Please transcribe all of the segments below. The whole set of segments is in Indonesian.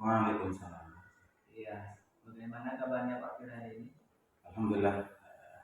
Waalaikumsalam. Iya, bagaimana kabarnya Pak Fir hari ini? Alhamdulillah,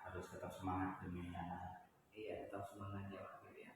harus tetap semangat demi anak. Iya, tetap semangat ya Pak Fir ya.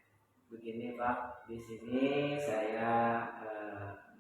Begini Pak, di sini saya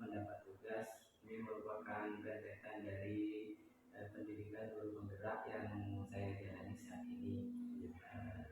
mendapat tugas. Ini merupakan rentetan dari pendidikan guru penggerak yang saya jalani saat ini.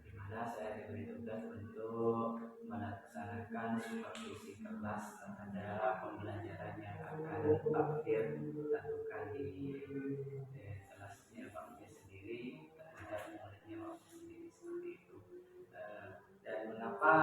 Di mana saya diberi tugas untuk melaksanakan supervisi kelas terhadap pembelajaran yang akan Pak Fir lakukan di kelasnya Pak Fir sendiri terhadap muridnya Pak Fir sendiri seperti itu. Dan mengapa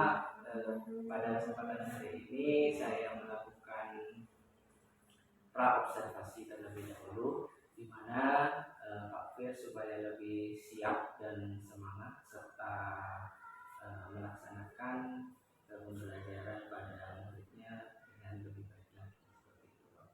pada kesempatan hari ini saya melakukan pra-observasi terlebih dahulu, di mana Pak Fir supaya lebih siap dan semangat serta melaksanakan pembelajaran pada muridnya dengan lebih baik lagi seperti itu Pak.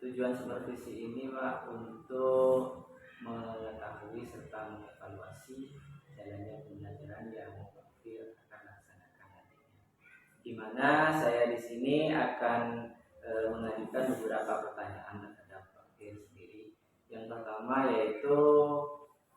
Tujuan supervisi ini Pak untuk mengetahui serta mengevaluasi jalannya pembelajaran yang Pak Fir akan laksanakan nantinya. Di mana saya di sini akan mengajukan beberapa pertanyaan terhadap Pak Fir sendiri. Yang pertama yaitu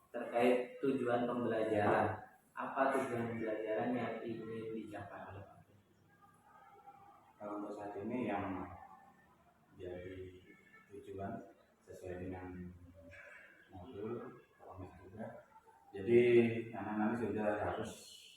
terkait tujuan pembelajaran. Apa tujuan pembelajaran yang ingin dicapai oleh Pak Fir? Kalau untuk saat ini yang jadi tujuan sesuai dengan modul promes juga. Jadi anak-anak sudah harus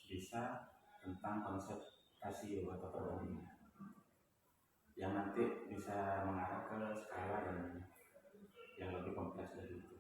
bisa tentang konsep rasio atau perbandingan yang nanti bisa mengarah ke skala dan yang lebih kompleks dari itu.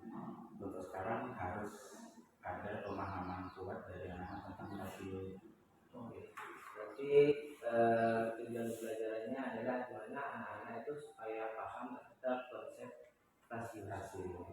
Untuk sekarang harus ada pemahaman kuat dari anak-anak tentang rasio. Berarti tujuan pembelajarannya adalah bagaimana anak-anak itu supaya paham terhadap konsep rasio.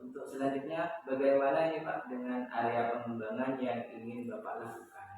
Untuk selanjutnya, bagaimana ini Pak dengan area pengembangan yang ingin Bapak lakukan?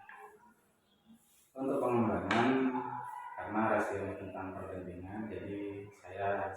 Untuk pengembangan, karena rasio tentang perbandingan, jadi saya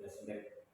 flashback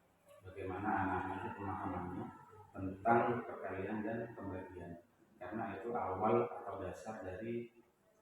bagaimana anak-anak itu pemahamannya tentang perkalian dan pembagian, karena itu awal atau dasar dari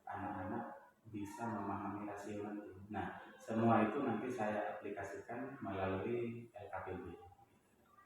anak-anak bisa memahami rasio nanti. Nah, semua itu nanti saya aplikasikan melalui LKPB.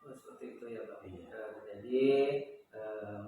Seperti itu ya Pak. Iya. Jadi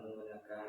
menggunakan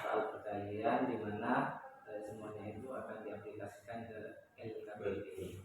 soal perkalian di mana semuanya itu akan diaplikasikan ke LKPB.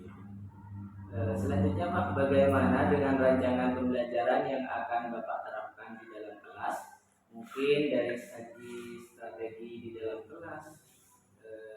Selanjutnya Pak, bagaimana dengan rancangan pembelajaran yang akan Bapak terapkan di dalam kelas? Mungkin dari segi strategi di dalam kelas,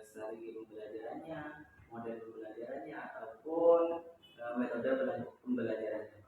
strategi pembelajarannya, model pembelajarannya, ataupun metode pembelajarannya.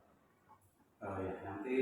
Oh ya, nanti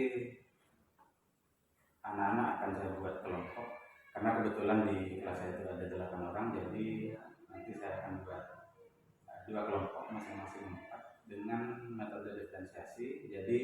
anak-anak akan saya buat kelompok, karena kebetulan di kelas saya itu ada 8 orang, jadi nanti saya akan buat 2 kelompok masing-masing 4 dengan metode diferensiasi. Jadi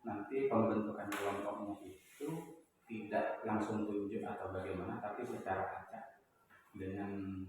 nanti pembentukan kelompoknya itu tidak langsung tunjuk atau bagaimana, tapi secara acak dengan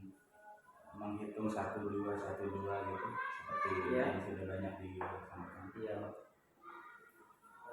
menghitung 1, 2 gitu, seperti yang sudah banyak dilaksanakan. Iya.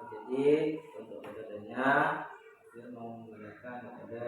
Jadi untuk metodenya dia mau menggunakan metode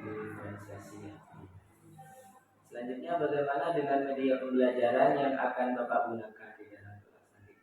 diferensiasi. Selanjutnya, bagaimana dengan media pembelajaran yang akan Bapak gunakan di dalam kelas nanti?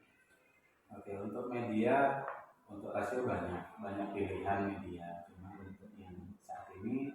Oke, untuk media, untuk rasio banyak pilihan media. Cuma untuk yang saat ini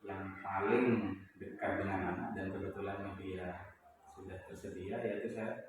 yang paling dekat dengan anak dan kebetulan media sudah tersedia, yaitu saya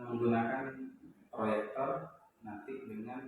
menggunakan proyektor nanti dengan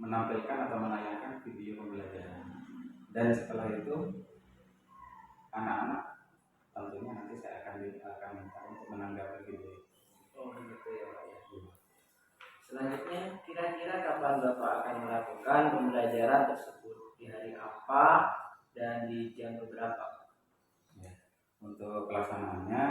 menampilkan atau menayangkan video pembelajaran. Dan setelah itu anak-anak tentunya nanti saya akan minta untuk menanggapi video. Oh begitu ya Pak ya. Selanjutnya, kira-kira kapan Bapak akan melakukan pembelajaran tersebut? Di hari apa dan di jam berapa? Ya, untuk pelaksanaannya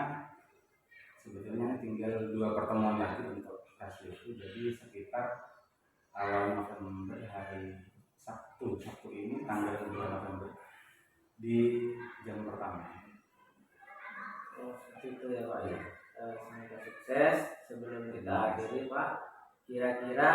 sebetulnya tinggal 2 pertemuan lagi untuk rasio itu, jadi sekitar awal November, hari Sabtu ini tanggal 2 November di jam pertama. Oh seperti itu ya Pak ya. Semoga sukses. Sebelum kita akhiri Pak, kira-kira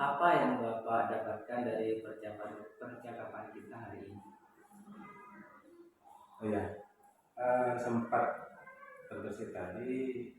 apa yang Bapak dapatkan dari percakapan kita hari ini? Oh ya, sempat terbesit tadi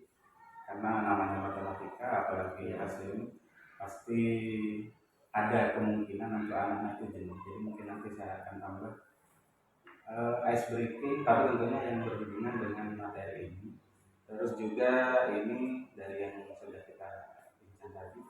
karena namanya matematika apalagi hasil pasti ada kemungkinan untuk anak-anak itu jenuh. Jadi mungkin nanti saya akan tambah ice breaking, tapi tentunya yang berhubungan dengan materi ini. Terus juga ini dari yang sudah kita bincang tadi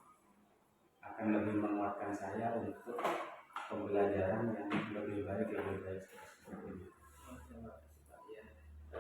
akan lebih menguatkan saya untuk pembelajaran yang lebih baik seperti ini.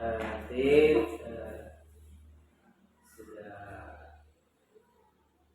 Nanti sudah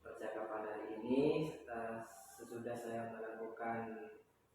percakapan hari ini sesudah saya melakukan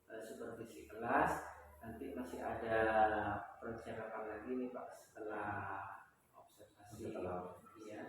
supervisi kelas, nanti masih ada percakapan lagi nih Pak setelah observasi. Ya,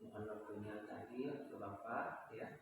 mohon waktunya tadi untuk Bapak ya.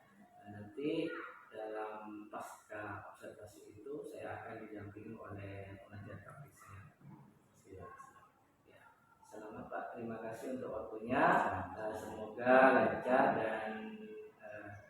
Nanti dalam pasca observasi itu saya akan didampingi oleh pengajar praktik saya. Ya. Selamat Pak, terima kasih untuk waktunya. Semoga lancar dan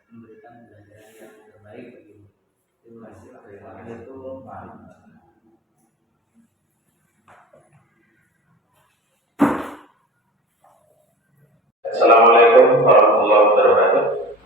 memberikan pelajaran yang terbaik bagi. Terima kasih Pak. Assalamualaikum warahmatullahi wabarakatuh. Assalamualaikum warahmatullahi wabarakatuh.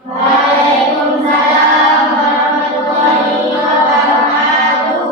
Waalaikumsalam warahmatullahi wabarakatuh.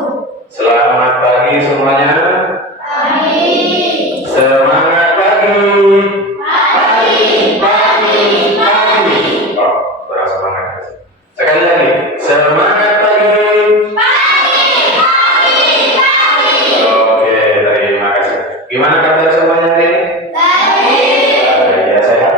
Selamat pagi semuanya. Pagi. Semangat pagi. Pagi. Pagi. Pagi. Oh, kurang semangat. Sekali lagi. Semangat pagi. Pagi. Pagi. Pagi. Oke, terima kasih. Gimana kabar semuanya hari ini? Baik. Ya sehat.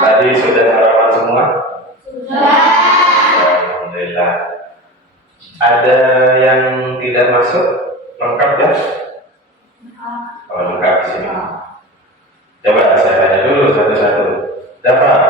Tadi sudah sarapan semua? Sudah. Alhamdulillah. Ada yang tidak masuk? Lengkap ya? Oh, lengkap di sini. Coba saya tanya dulu satu-satu. Dapat?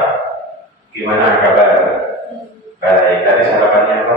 Gimana kabar? Baik. Tadi sarapannya apa?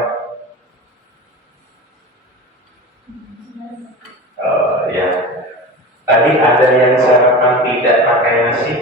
Oh ya. Tadi ada yang sarapan tidak pakai nasi?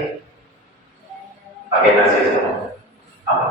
Pakai nasi semua. Apa?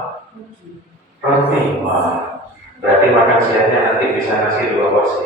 Roti. Wah. Berarti makan siangnya nanti bisa nasi 2 porsi.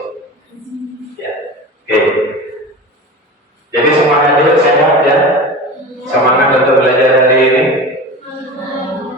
Ya. Oke. Jadi semangat dulu, sehat ya. Semangat untuk belajar hari ini.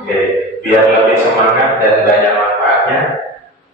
Oke. Biar lebih semangat dan banyak manfaatnya.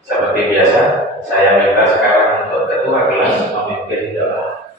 Seperti biasa, saya minta sekarang untuk ketua kelas memimpin doa.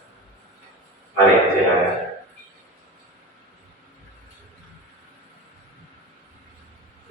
Mari silakan.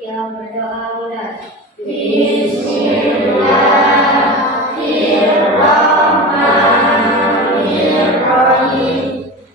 Yang berdoa mulai. Bismillahirrahmanirrahim.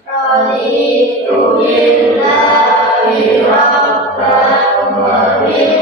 Raditu billahi rabban wa bil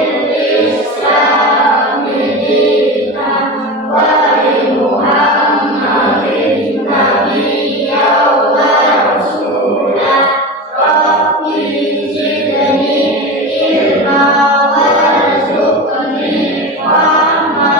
islami dinan wa bi Muhammadin nabiyyan wa rasulah. Rabbi zidni ilma warzuqni fahma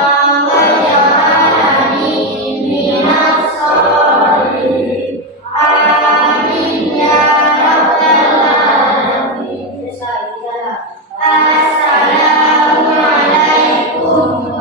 waj'alni minas sholihin. Amin ya rabbal alamin. Assalamualaikum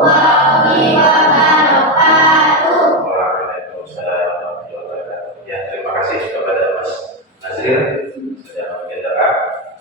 warahmatullahi wabarakatuh. Waalaikumsalam warahmatullahi wabarakatuh. Ya, terima kasih kepada Mas Nazril sudah memimpin doa.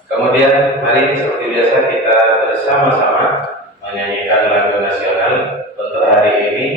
Kemudian mari seperti biasa kita bersama-sama menyanyikan lagu nasional untuk hari ini,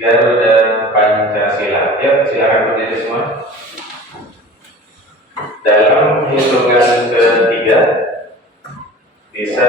Garuda Pancasila. Yuk, silakan berdiri semua. Dalam hitungan ketiga bisa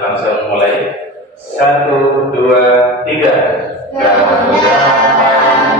langsung mulai. 1, 2, 3. Garuda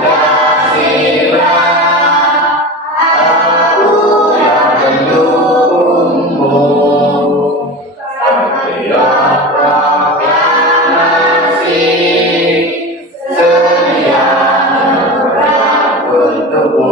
Pancasila, aku yang mendukungmu. Patriot proklamasi, sedia berperang untukmu.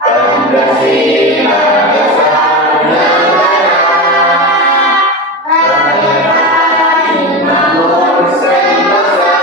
Pancasila dasar negara, rakyat adil makmur sentosa.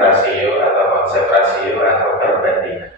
rasio atau konsep rasio atau perbandingan.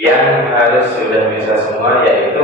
Yang harus sudah bisa semua yaitu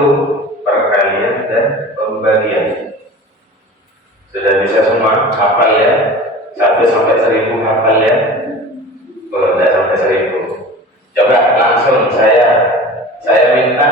perkalian dan pembagian. Sudah bisa semua, hafal ya? 1 sampai 1000 hafal ya? Oh, tidak sampai 1000. Coba langsung saya minta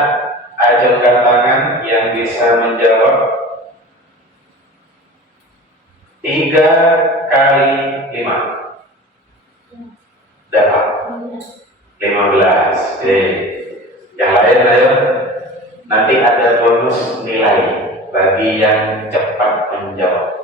ajukan tangan yang bisa menjawab 3 kali 5. Dapat 15. Yang lain ayo. Nanti ada bonus nilai bagi yang cepat menjawab.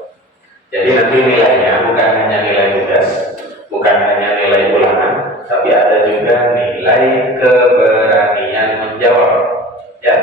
Jadi nanti nilainya bukan hanya nilai tugas, bukan hanya nilai ulangan, tapi ada juga nilai keberanian menjawab. Ya.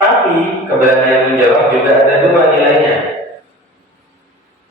Tapi keberanian menjawab juga ada 2 nilainya.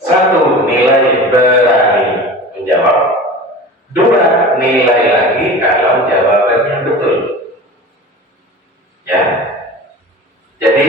1 nilai berani menjawab, 2 nilai lagi kalau jawabannya betul. Ya. Jadi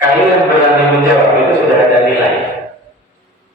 kalian berani menjawab itu sudah ada nilai.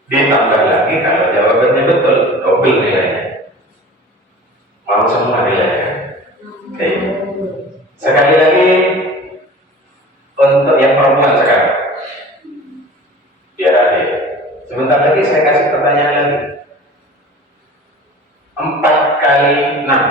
Ditambah lagi kalau jawabannya betul, double nilainya. Mau semua nilainya. Oke. Sekali lagi untuk yang perempuan sekarang. Biar adil. Sebentar lagi saya kasih pertanyaan lagi. 4 kali 6.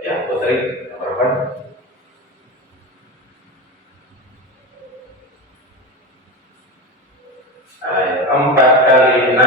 Ya, Putri, nomor berapa? Ayo, 4 kali 6.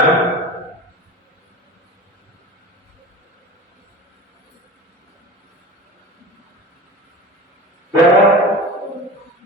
Berapa?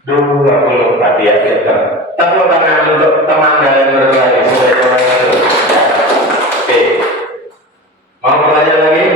24 ya, pintar. Tepuk tangan untuk teman kalian berdua yang sudah jawab itu. Oke. Mau pertanyaan lagi?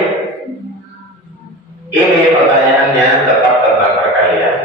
Ini pertanyaannya tetap tentang perkalian.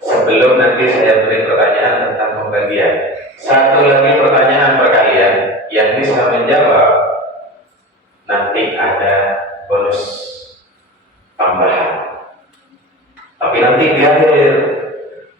Sebelum nanti saya beri pertanyaan tentang pembagian. 1 lagi pertanyaan perkalian yang bisa menjawab nanti ada bonus tambahan. Tapi nanti di akhir.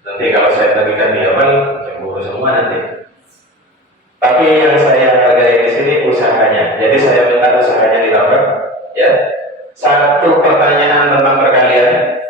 Nanti kalau saya bagikan di awal, cemburu semua nanti. Tapi yang saya hargai di sini usahanya. Jadi saya minta usahanya ditambah, ya. 1 pertanyaan tentang perkalian.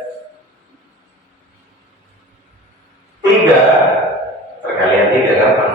3 perkalian 3 gampang.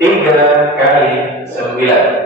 3 kali 9.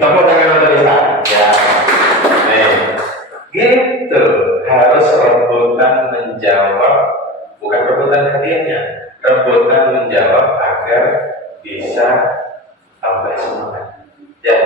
Tepuk tangan untuk Ustaz. Ya. Nih. Gitu. Harus rebutan menjawab, bukan rebutan hadiahnya, rebutan menjawab agar bisa tambah semangat. Ya.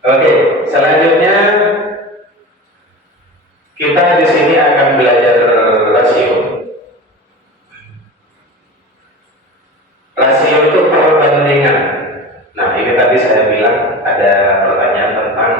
Oke, selanjutnya kita di sini akan belajar rasio. Rasio itu perbandingan. Nah, ini tadi saya bilang ada pertanyaan tentang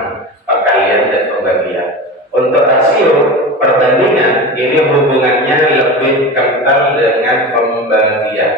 perkalian dan pembagian. Untuk rasio perbandingan ini hubungannya lebih kental dengan pembagian.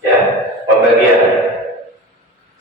Ya, pembagian.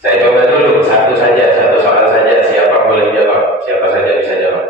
Saya coba dulu satu soal saja. Siapa boleh jawab? Siapa saja bisa jawab.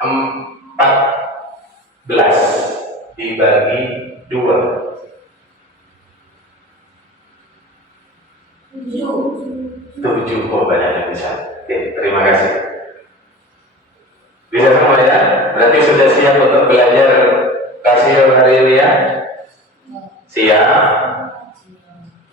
14 dibagi 2. 7. Oh, banyak yang bisa. Oke, terima kasih. Bisa semua ya? Berarti sudah siap untuk belajar rasio hari ini ya? Siap?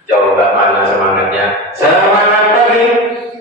Coba mana semangatnya? Semangat pagi!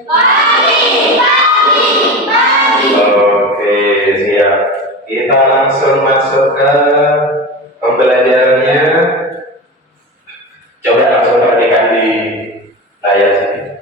Pagi! Oke, siap. Kita langsung masuk ke pembelajarannya. Coba langsung perhatikan di layar sini.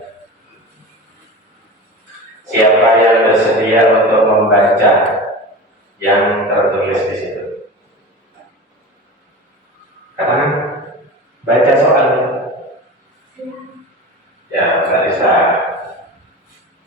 Siapa yang bersedia untuk membaca yang tertulis di situ? Katakan, baca soalnya. Ya, Mbak Lisa.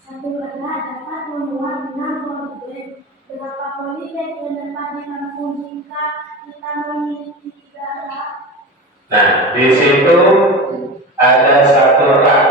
1 kata dapat memuat 6 poliglot. Berapa poliglot yang dapat ditampung jika kita memiliki 3 rak? Nah, di situ ada 1 rak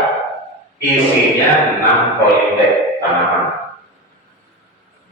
isinya 6 poliglot. kemana-mana.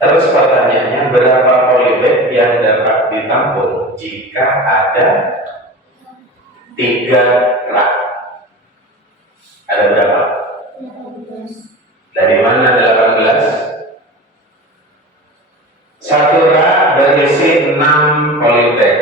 Terus pertanyaannya, berapa polybag yang dapat ditampung jika ada 3 rak? Ada berapa? Dari mana 18? Satu rak berisi 6 polybag.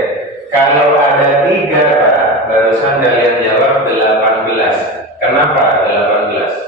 Kalau ada 3 rak, barusan kalian jawab 18. Kenapa 18?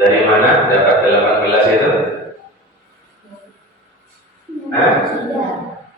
Dari mana dapat 18 itu?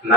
6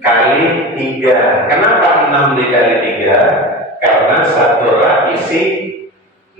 kali 3. Kenapa 6 dikali 3? Karena satu rak isi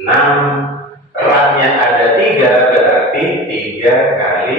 6. Raknya ada 3, berarti 3 kali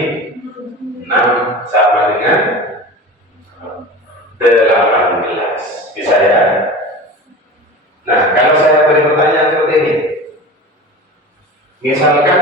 6 sama dengan 18. Bisa ya? Nah, kalau saya beri pertanyaan seperti ini, misalkan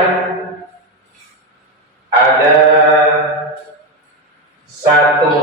ada satu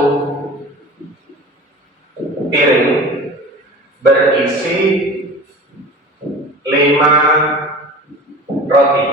piring berisi 5 roti.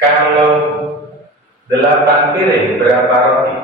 Kalau 8 piring berapa roti?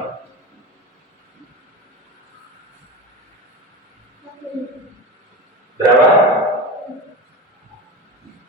Berapa?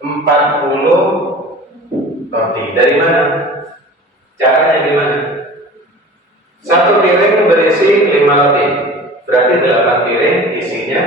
40 roti. Dari mana? Caranya gimana? Satu piring berisi 5 roti. Berarti 8 piring isinya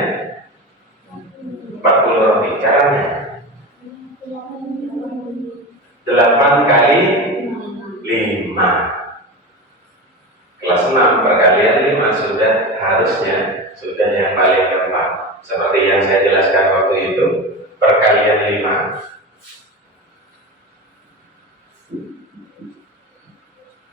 40 roti. Caranya 8 kali 5. Kelas 6 perkalian 5 harusnya sudah yang paling gampang. Seperti yang saya jelaskan waktu itu, perkalian 5.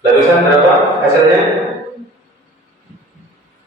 Barusan berapa hasilnya?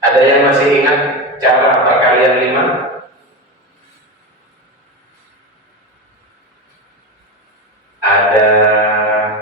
Ada yang masih ingat cara perkalian 5? Ada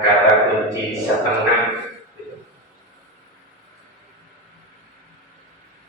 kata kunci setengah.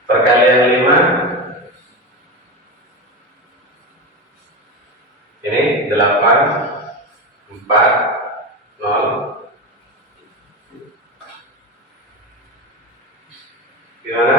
Perkalian 5 ini 8, 4, 0. Gimana?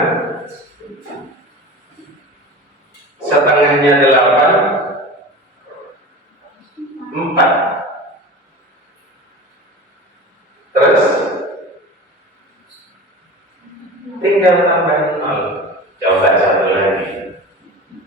Setengahnya 8, 4. Terus tinggal tambah 0. Coba satu lagi.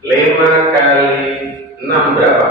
5 kali 6 berapa?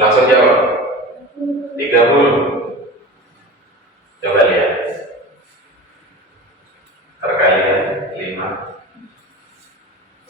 Langsung jawab. 30. Coba lihat. Perkalian 5.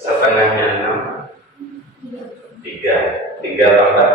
Setengahnya 6. 3. 3 tambah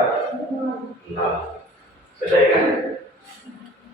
0. Sudah ingat?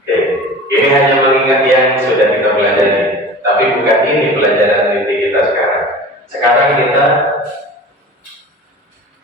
Oke. Ini hanya mengingat yang sudah kita pelajari. Tapi bukan ini pelajaran inti kita sekarang. Sekarang kita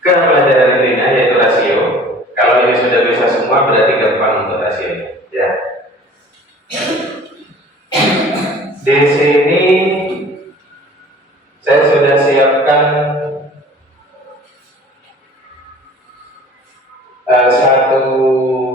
ke pelajaran intinya, yaitu rasio. Kalau ini sudah bisa semua, berarti gampang untuk rasio. Ya. Di sini saya sudah siapkan satu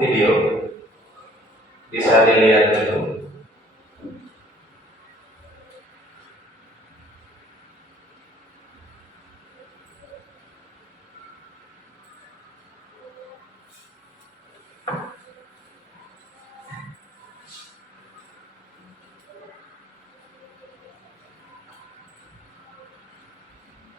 video, bisa dilihat dulu.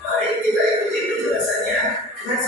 Mari kita ikuti penjelasannya dengan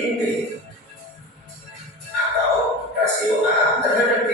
berbanding B, atau rasio A terhadap B.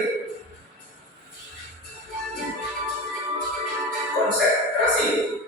Konsep rasio.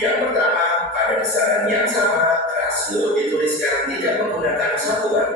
Yang pertama, pada besaran yang sama, rasio dituliskan tidak menggunakan satuan.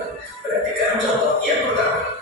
Perhatikan contoh yang pertama.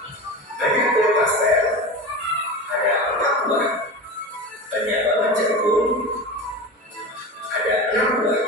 Banyak kue pastel, ada 4 buah. Banyak bawang jagung, ada 6 buah.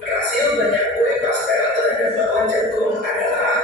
Rasio banyak kue pastel terhadap bawang jagung adalah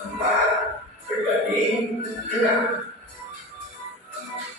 4 berbanding 6.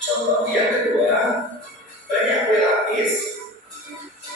Contoh yang kedua, banyak kue lapis,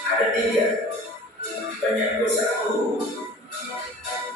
ada 3. Banyak kue sagu,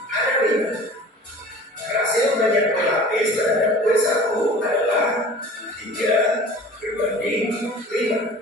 ada 5. Rasio banyak kue lapis terhadap kue sagu adalah 3 berbanding 5.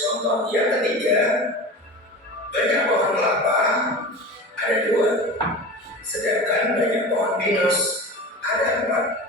Contoh yang ketiga, banyak pohon kelapa, ada 2. Sedangkan banyak pohon pinus, ada 4.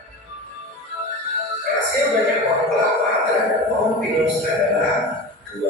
Rasio banyak pohon kelapa terhadap pohon pinus adalah 2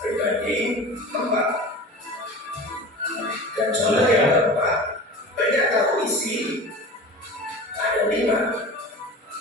berbanding 4. Dan contoh yang keempat, banyak tahu isi, ada 5.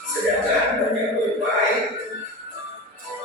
Sedangkan banyak kue pie,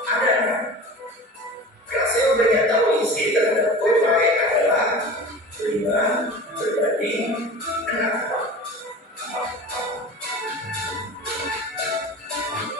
ada 6. Rasio banyak tahu isi terhadap kue pie adalah 5 berbanding 6.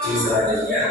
Selanjutnya,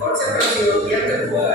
konsep rasio yang kedua.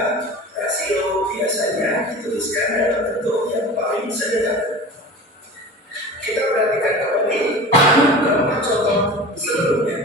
Rasio biasanya dituliskan dalam bentuk yang paling sederhana. Kita perhatikan kembali keempat contoh sebelumnya.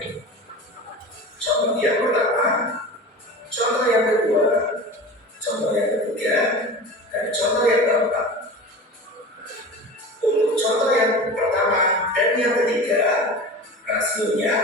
Contoh yang pertama, contoh yang kedua, contoh yang ketiga, dan contoh yang keempat. Untuk contoh yang pertama dan yang ketiga, rasionya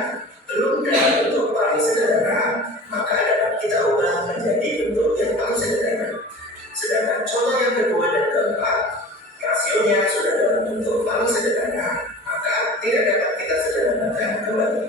belum dalam bentuk paling sederhana, maka dapat kita ubah menjadi bentuk yang paling sederhana. Sedangkan contoh yang kedua dan keempat, rasionya sudah dalam bentuk paling sederhana, maka tidak dapat kita sederhanakan kembali.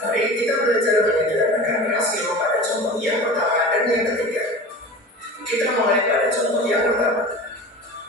Mari kita belajar menyederhanakan rasio pada contoh yang pertama dan yang ketiga. Kita mulai pada contoh yang pertama.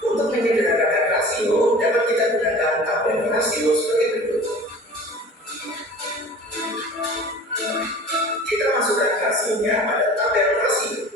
Untuk menyederhanakan rasio, dapat kita gunakan tabel rasio sebagai berikut. Kita masukkan rasionya pada tabel rasio.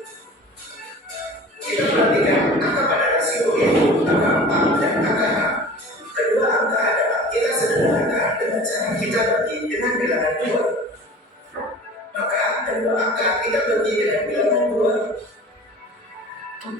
Kita perhatikan angka pada rasio yaitu angka 4 dan angka 6. Kedua angka dapat kita sederhanakan dengan cara kita bagi dengan bilangan 2. Maka kedua angka kita bagi dengan bilangan 2. 4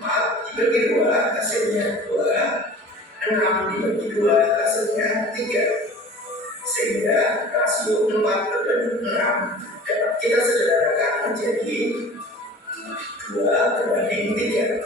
dibagi 2 hasilnya 2, 6 dibagi 2 hasilnya 3. Sehingga rasio 4 berbanding 6 dapat kita sederhanakan menjadi 2 berbanding 3.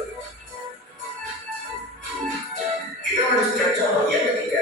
Kita lanjutkan contoh yang ketiga.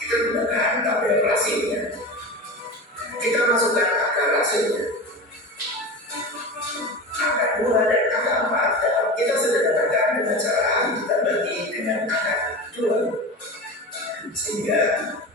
Kita gunakan tabel rasionya. Kita masukkan angka rasionya. Angka 2 dan angka 4 dapat kita sederhanakan dengan cara kita bagi dengan angka 2. Sehingga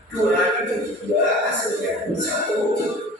2 dibagi 2 hasilnya 1,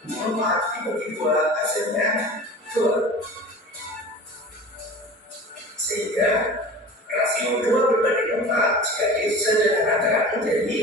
4 dibagi 2 hasilnya 2. Sehingga rasio 2 berbanding 4 jika disederhanakan menjadi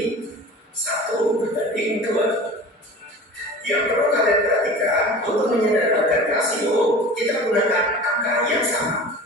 1 berbanding 2. Yang perlu kalian perhatikan, untuk menyederhanakan rasio, kita gunakan angka yang sama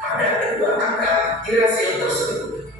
pada kedua angka di rasio tersebut.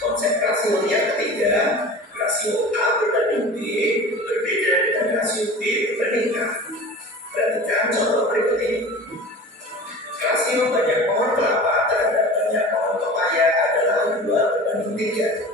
Konsep rasio yang ketiga, rasio A berbanding B berbeda dengan rasio B berbanding A. Perhatikan contoh berikut ini. Rasio banyak pohon kelapa terhadap banyak pohon pepaya adalah 2 berbanding 3.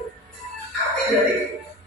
Arti dari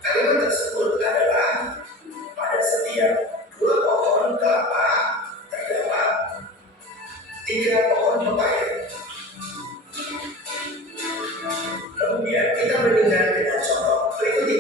kalimat tersebut adalah pada setiap 2 pohon kelapa terdapat 3 pohon pepaya. Kemudian kita bandingkan dengan contoh berikut ini.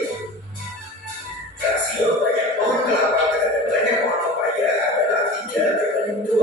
Rasio banyak pohon kelapa terhadap banyak pohon pepaya adalah 3 berbanding 2.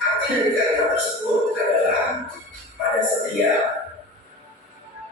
Arti dari kalimat tersebut adalah pada setiap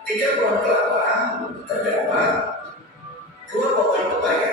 3 pohon kelapa terdapat 2 pohon pepaya.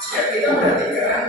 Jika kita perhatikan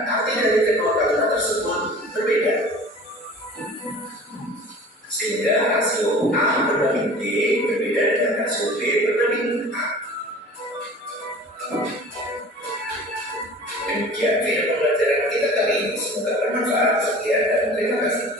demikian video pembelajaran kita kali ini. Semoga bermanfaat. Sekian dan terima kasih.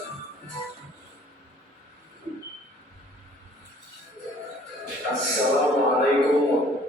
Assalamualaikum.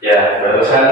Ya, barusan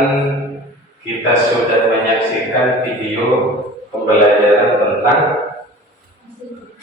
kita sudah menyaksikan video pembelajaran tentang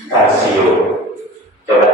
rasio. Coba,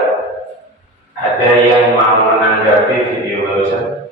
ada yang mau menanggapi video barusan?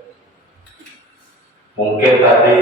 Mungkin tadi,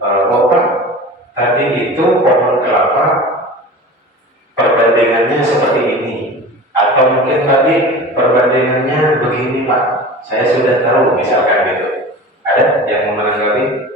Pak, tadi itu pohon kelapa perbandingannya seperti ini. Atau mungkin tadi perbandingannya begini, Pak. Saya sudah tahu, misalkan gitu. Ada yang mau menanggapi?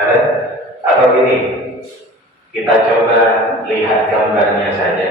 Ada? Atau gini, kita coba lihat gambarnya saja.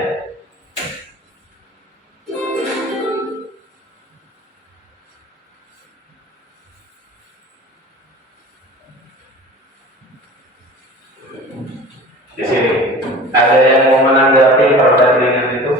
Di sini, ada yang mau menanggapi perbandingan itu?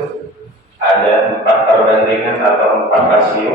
Ada 4 perbandingan atau 4 rasio.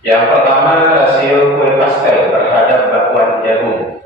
Yang pertama, rasio kue pastel terhadap bakwan jagung.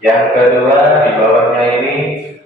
Yang kedua, di bawahnya ini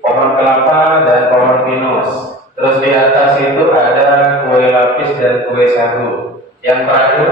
pohon kelapa dan pohon pinus. Terus di atas itu ada kue lapis dan kue sagu. Yang terakhir,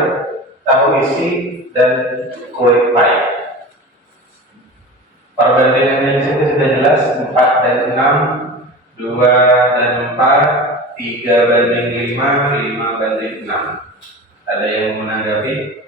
tahu isi dan kue pie. Perbandingannya di situ sudah jelas, 4 dan 6, 2 dan 4, 3 banding 5, 5 banding 6. Ada yang menanggapi?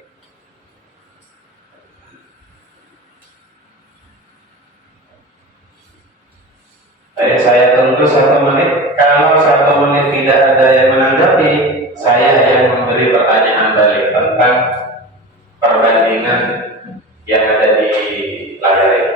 Saya tunggu 1 menit. Kalau 1 menit tidak ada yang menanggapi, saya yang memberi pertanyaan balik tentang perbandingan yang ada di layar ini.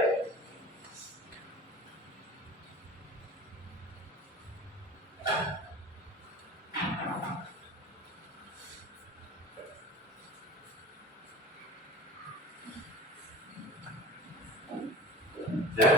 Ya,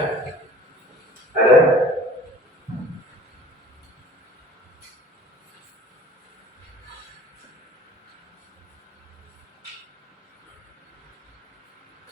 ada?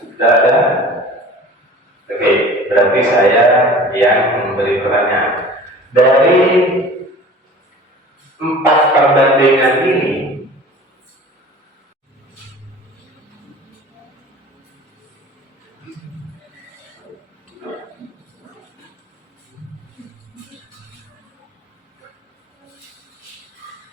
Tidak ada? Oke, berarti saya yang memberi pertanyaan. Dari 4 perbandingan ini,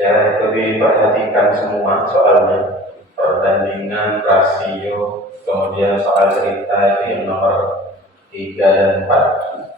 ya itu diperhatikan semua soalnya, perbandingan, rasio, kemudian soal cerita itu yang nomor 3 dan 4.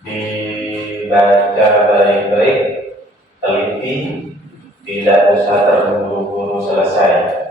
Dibaca baik-baik, teliti, tidak usah terburu-buru selesai.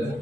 juga.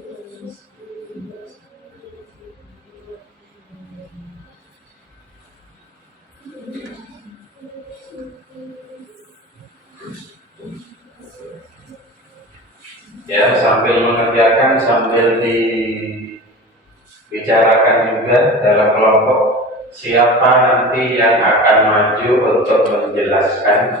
Ya, sambil mengerjakan, sambil dibicarakan juga dalam kelompok siapa nanti yang akan maju untuk menjelaskan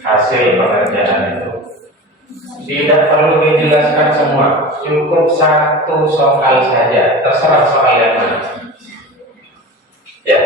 hasil pekerjaan itu. Tidak perlu dijelaskan semua, cukup satu soal saja, terserah soal yang mana. Ya,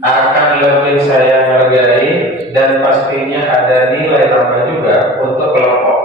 akan lebih saya hargai dan pastinya ada nilai tambah juga untuk kelompok.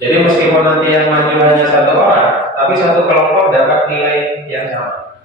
Jadi meskipun nanti yang maju hanya satu orang, tapi satu kelompok dapat nilai yang sama.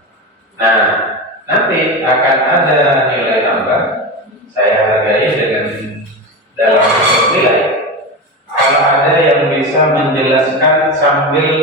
Nah, nanti akan ada nilai tambah. Saya hargai dengan dalam bentuk nilai. Kalau ada yang bisa menjelaskan sambil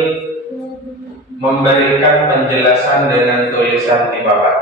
memberikan penjelasan dengan tulisan di papan,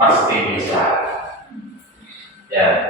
pasti bisa. Ya.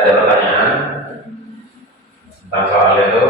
Ada pertanyaan tentang soal itu?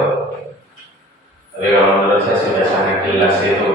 Tapi kalau menurut saya sudah sangat jelas itu,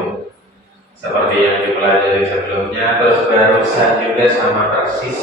seperti yang dipelajari sebelumnya. Terus barusan juga sama persis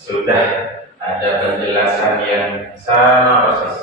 sudah ada penjelasan yang sama persis.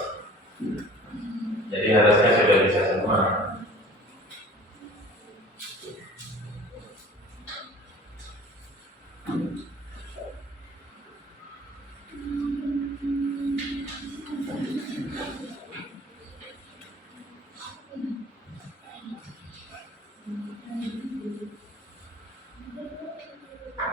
Jadi harusnya sudah bisa semua.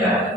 Ya.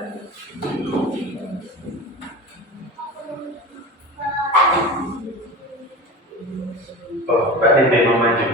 Oh, Mbak Dede mau maju.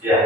Ya.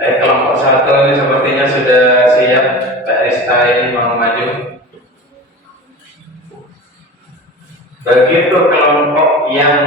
Kelompok satu ini sepertinya sudah siap. Mbak Rista ini mau maju. Begitu kelompok yang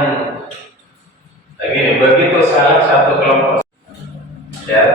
begini, begitu salah satu kelompok. Ya.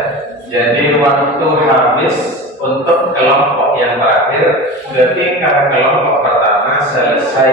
Jadi waktu habis untuk kelompok yang terakhir ketika kelompok pertama selesai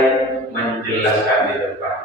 menjelaskan di depan.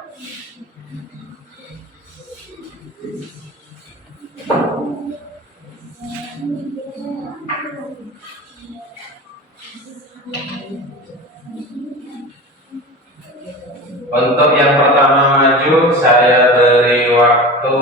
Untuk yang pertama maju saya beri waktu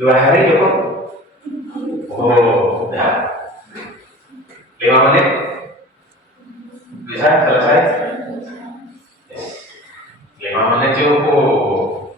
2 hari cukup? Oh, ya. 5 menit? Bisa selesai? Yes. 5 menit cukup.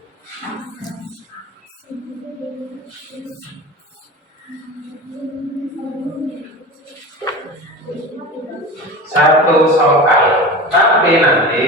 Satu soal, tapi nanti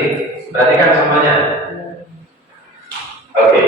perhatikan semuanya. Oke,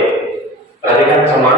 perhatikan semua.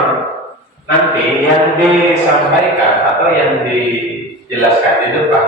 Nanti yang disampaikan atau yang dijelaskan di depan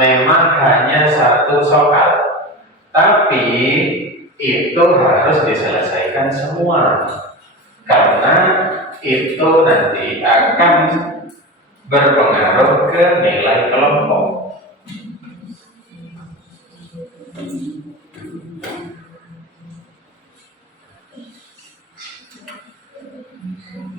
memang hanya satu soal, tapi itu harus diselesaikan semua karena itu nanti akan berpengaruh ke nilai kelompok.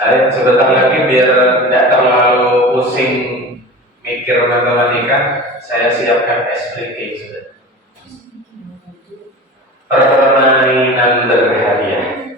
Ayo sebentar lagi biar tidak terlalu pusing mikir matematika, saya siapkan SPK sudah. Permainan berhadiah.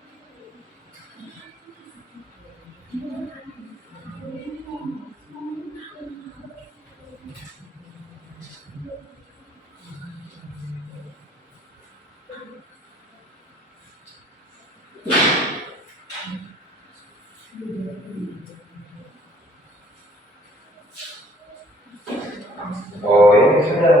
Oh ini sudah.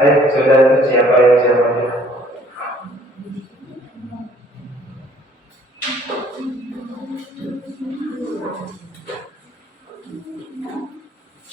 Ayo sudah itu siapa yang siapa?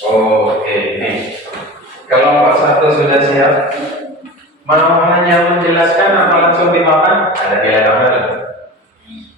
Oke, nih. Kelompok 1 sudah siap. Mau hanya menjelaskan apa langsung dimakan? Ada nilai tambah tuh.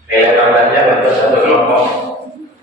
Nilai tambahnya untuk satu kelompok,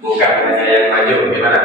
bukan hanya yang maju. Gimana?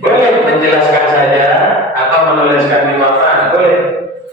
Boleh menjelaskan saja atau menuliskan di papan, boleh.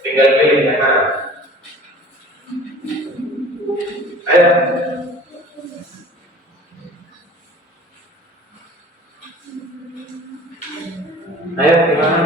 Tinggal pilih yang mana. Ayo. Ayo, gimana?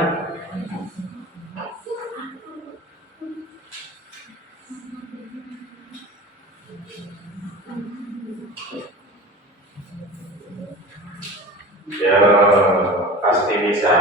Ya, pasti bisa.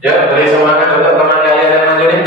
Ya, beri semangat untuk teman kalian yang maju nih.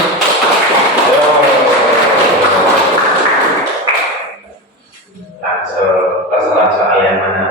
Langsung terserah soal yang mana.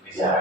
Bisa.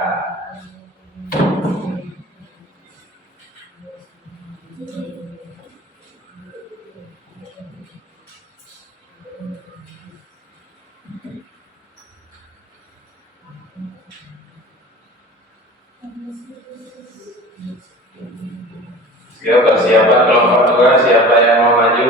Siapa persiapan kelompok 2, siapa yang mau maju?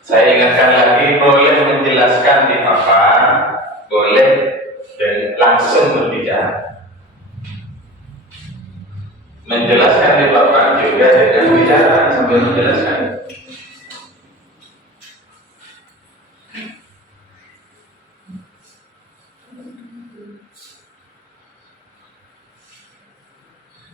Saya ingatkan lagi, boleh menjelaskan di papan, boleh dan langsung berbicara. Menjelaskan di papan juga dengan bicara sambil menjelaskan.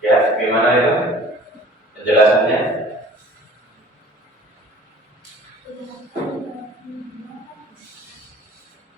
Ya, gimana itu penjelasannya?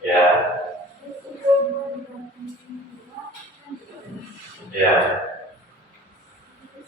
Ya, ya.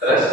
Terus?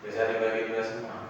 Bisa dibagi dua semua.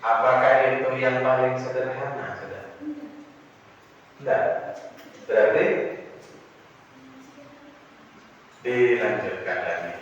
Apakah itu yang paling sederhana? Sudah? Tidak. Berarti dilanjutkan lagi.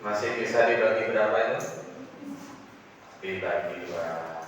Masih bisa dibagi berapa itu? Dibagi dua.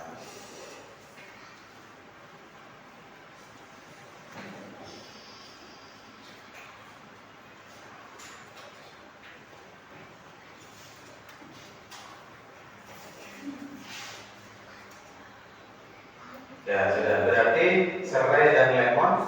Ya sudah, berarti serai dan lemon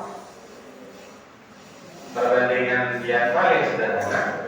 perbandingan yang paling sederhana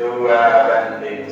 2:1.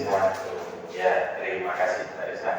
Ya, terima kasih Mbak Isa.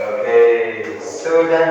Oke, sudah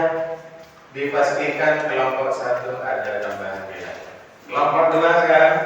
dipastikan kelompok 1 ada tambahan nilai. Kelompok 2 sekarang.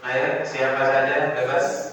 Ayo, siapa saja bebas.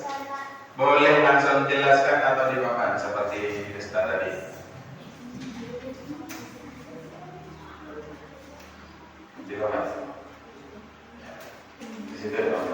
Boleh langsung jelaskan atau di papan seperti Ustaz tadi. Di papan. situ dong.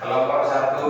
Kelompok 1,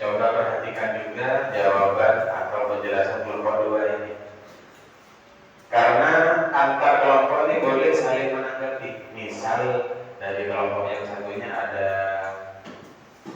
coba perhatikan juga jawaban atau penjelasan kelompok 2 ini. Karena antar kelompok ini boleh saling menanggapi. Misal dari kelompok yang satunya ada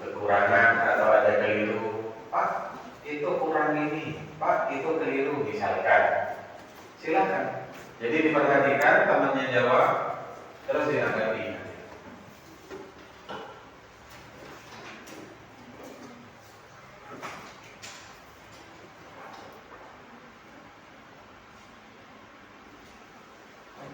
kekurangan atau ada keliru. Pak, itu kurang ini. Pak, itu keliru misalkan. Silakan. Jadi diperhatikan, temannya jawab, terus ditanggapi.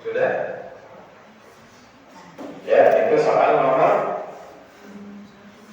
Sudah? Ya, itu soal nomor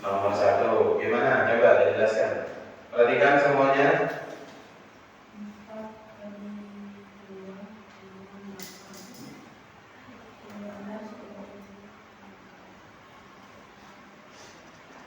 1. Gimana? Coba dijelaskan. Perhatikan semuanya.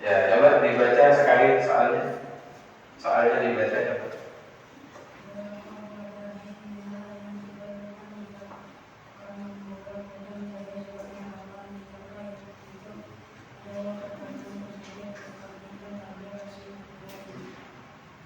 Ya, coba dibaca sekali soalnya. Soalnya dibaca coba.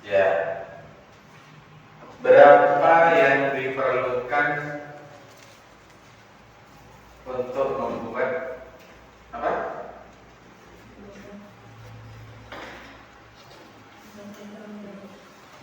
Ya, berapa yang diperlukan untuk membuat apa?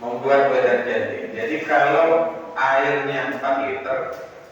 Membuat badan jadi. Jadi kalau airnya 4 liter,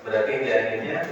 berarti jadinya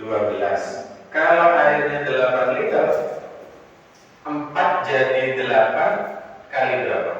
12. Kalau airnya 8 liter, 4 jadi 8 kali berapa?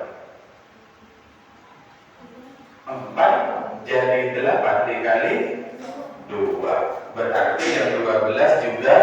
4 jadi 8 dikali 2. Berarti yang 12 juga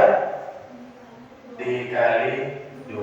dikali 2.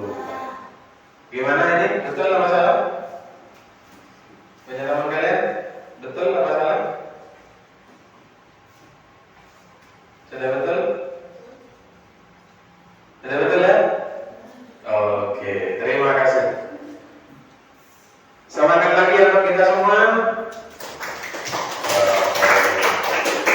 Gimana ini? Betul atau salah? Banyak teman kalian? Betul atau salah? Sudah betul? Sudah betul ya? Oke, terima kasih. Semangat lagi ya untuk kita semua.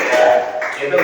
Ya, itu.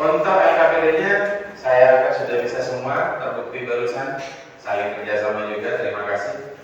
Untuk LKPD-nya saya sudah bisa semua, terbukti barusan, saling kerjasama juga, terima kasih.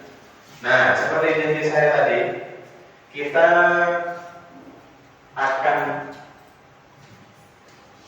Nah, seperti janji saya tadi, kita akan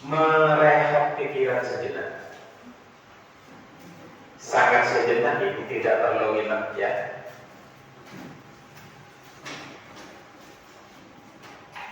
merehat pikiran sejenak. Sangat sejenak ini tidak perlu ngilang ya.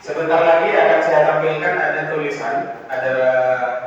Sebentar lagi akan saya tampilkan ada tulisan, ada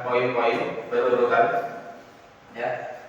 poin-poin berurutan ya.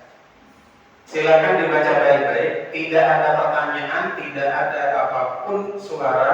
Silakan dibaca baik-baik, tidak ada pertanyaan, tidak ada apapun suara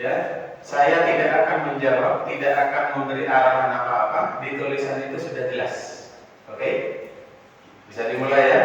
ya. Saya tidak akan menjawab, tidak akan memberi arahan apa-apa. di tulisan itu sudah jelas. Oke? Bisa dimulai ya.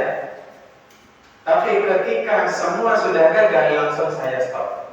Tapi ketika semua sudah gagal, langsung saya stop.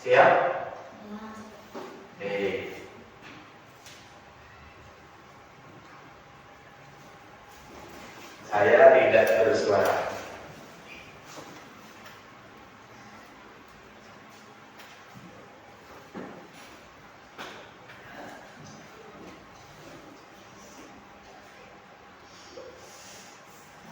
Siap? Saya tidak bersuara.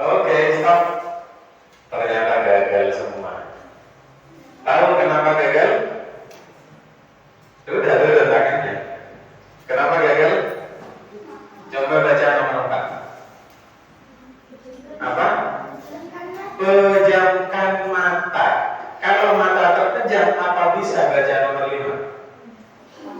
Oke, stop. Ternyata gagal semua. Tahu kenapa gagal? Sudah tangannya. Kenapa gagal? Coba baca nomor 4. Apa? Pejamkan mata. Kalau mata terpejam, apa bisa baca nomor 5?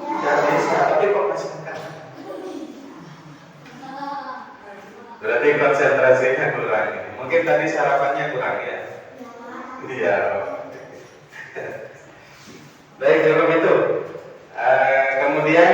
Tidak bisa, tapi kok masih bukan? Berarti konsentrasinya kurang. Mungkin tadi sarapannya kurang ya? Iya. Baik, cukup itu. Kemudian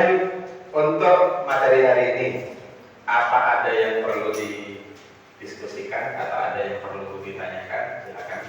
untuk materi hari ini, apa ada yang perlu didiskusikan atau ada yang perlu ditanyakan? Silakan.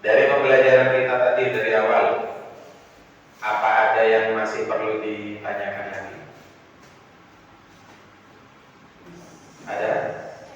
Dari pembelajaran kita tadi dari awal, apa ada yang masih perlu ditanyakan lagi? Ada?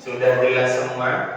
Sudah jelas semua?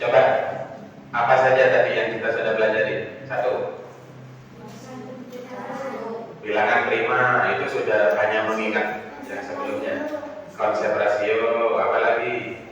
Coba, apa saja tadi yang kita sudah pelajari? 1. Bilangan prima, itu sudah hanya mengingat yang sebelumnya. Konsep rasio, apa lagi?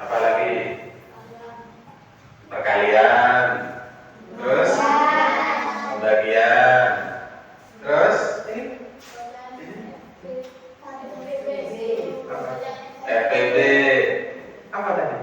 Apa lagi? Perkalian. Terus? Pembagian. Terus? FPD. Apa tadi?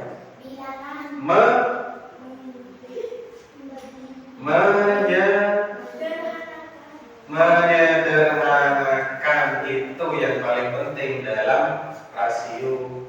Menyederhanakan itu yang paling penting dalam rasio.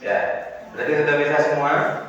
Ya, berarti sudah bisa semua?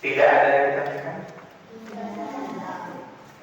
Tidak ada yang ditanyakan?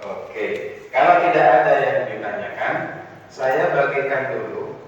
Oke, kalau tidak ada yang ditanyakan, saya bagikan dulu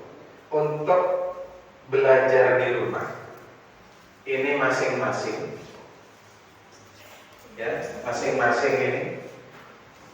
untuk belajar di rumah. Ini masing-masing, ya, masing-masing ini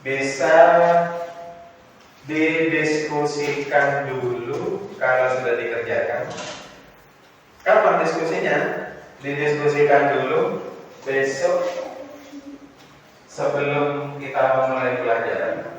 bisa didiskusikan dulu kalau sudah dikerjakan. Kapan diskusinya? Didiskusikan dulu besok sebelum kita memulai pelajaran.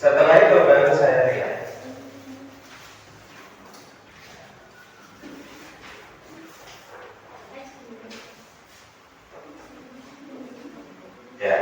Setelah itu baru saya lihat. Ya.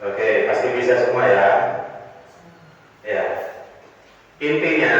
Oke, pasti bisa semua ya. Ya. Intinya,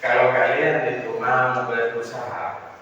kalau kalian itu mau berusaha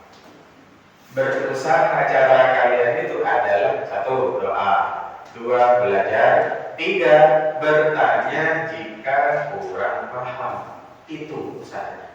cara kalian itu adalah 1. Doa, 2. Belajar, 3. Bertanya jika kurang paham. Itu saja.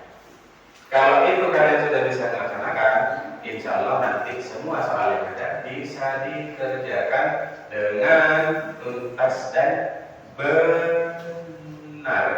Kalau itu kalian sudah bisa melaksanakan, insya Allah nanti semua soal yang ada bisa dikerjakan dengan tuntas dan benar.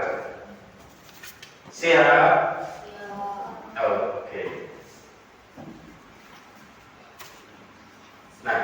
Siap? Oke. Nah,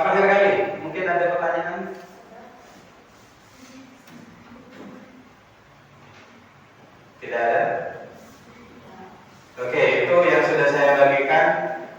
terakhir kali, mungkin ada pertanyaan? Tidak ada? Oke, itu yang sudah saya bagikan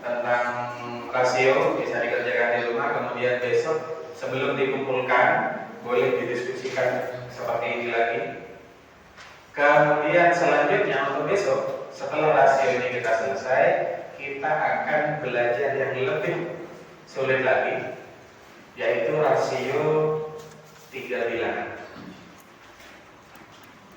tentang rasio, bisa dikerjakan di rumah. Kemudian besok sebelum dikumpulkan boleh didiskusikan seperti ini lagi. Kemudian selanjutnya untuk besok, setelah rasio ini kita selesai, kita akan belajar yang lebih sulit lagi, yaitu rasio 3 bilangan.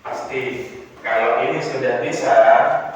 Pasti kalau ini sudah bisa,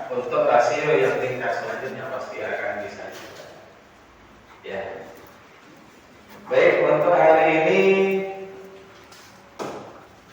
untuk rasio yang tingkat selanjutnya pasti akan bisa juga. Ya. Baik, untuk hari ini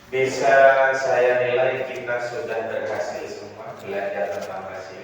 bisa saya nilai kita sudah berhasil semua belajar tentang rasio.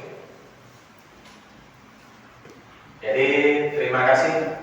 Jadi terima kasih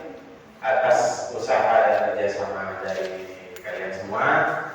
atas usaha dan kerjasama dari kalian semua.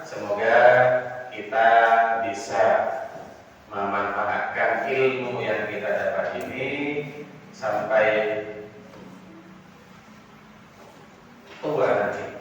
Semoga kita bisa memanfaatkan ilmu yang kita dapat ini sampai tua nanti.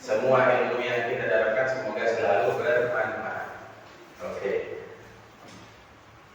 Semua ilmu yang kita dapatkan semoga selalu bermanfaat. Oke.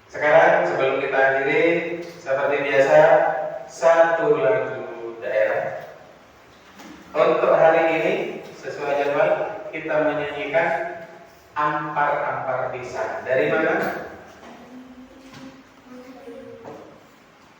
Sekarang sebelum kita akhiri, seperti biasa, satu lagu daerah. Untuk hari ini sesuai jadwal kita menyanyikan Ampar-ampar pisang. Dari mana?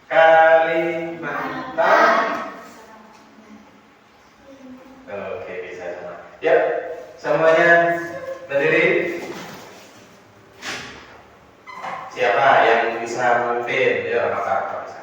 Kalimantan. Oke, bisa semua. Ya, semuanya berdiri. Siapa yang bisa memimpin? Ya, apa-apa bisa.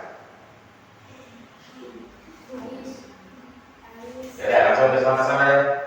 Ya, langsung bersama-sama ya.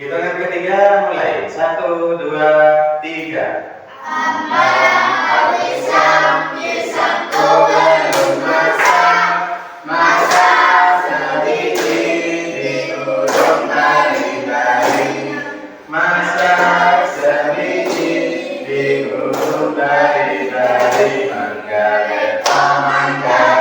Hitungan ketiga mulai. 1, 2, 3. Ampar pisang, pisangku belum masak, masak sedikit dikurung bari-bari, Masak sedikit dikurung bari-bari. Mangga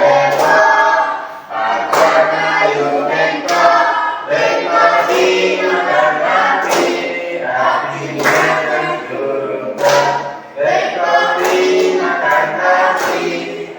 lepo, pakai kayu bengkok, bengkok dimakan api, apinya tenggelam. Bengkok dimakan api.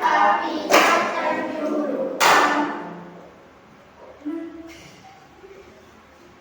apinya terjulurkan.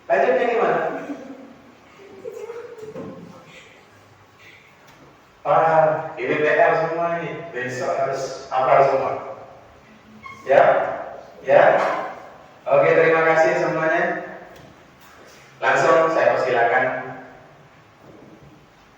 Lanjutnya gimana? Ini PR semua nih. Besok harus hafal semua. Ya? Ya? Oke, terima kasih semuanya. Langsung saya persilakan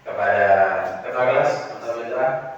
kepada ketua kelas untuk berdoa.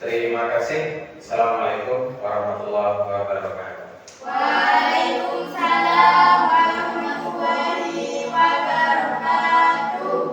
Terima kasih. Assalamualaikum warahmatullahi wabarakatuh. Waalaikumsalam warahmatullahi wabarakatuh.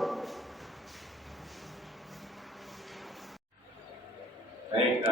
Baik,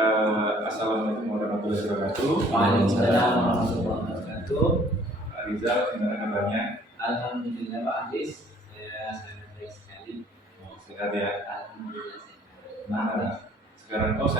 assalamualaikum warahmatullahi wabarakatuh. Waalaikumsalam warahmatullahi wabarakatuh. Pak Rizal, gimana kabarnya? Alhamdulillah Pak Adis, saya sangat baik sekali. Oh, sehat ya. Alhamdulillah sehat. Nah, sekarang kalau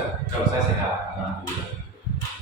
saya sehat, alhamdulillah.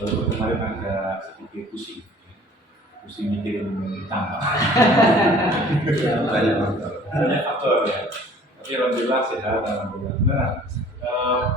Baru kemarin agak sedikit pusing mikirin tambah. Iya, Banyak faktor ya. Tapi alhamdulillah sehat, alhamdulillah. Gimana?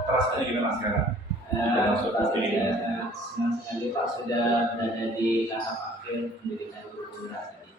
Perasaannya gimana sekarang? Pak, saya senang sekali Pak sudah berada di tahap akhir pendidikan guru tunggal tadi.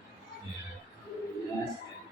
Alhamdulillah sekali.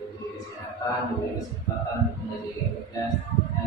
Diberi kesehatan, diberi kesempatan untuk menjadi tugas.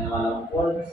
Walaupun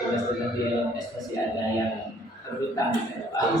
tugas-tugas di LMS masih ada yang terhutang di saya Pak.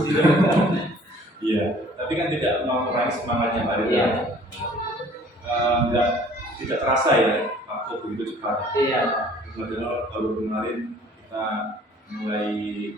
Iya, tapi kan tidak mengurangi semangatnya Pak Rizal. Iya. Tidak terasa ya, waktu begitu cepat. Iya Pak. Padahal baru kemarin kita mulai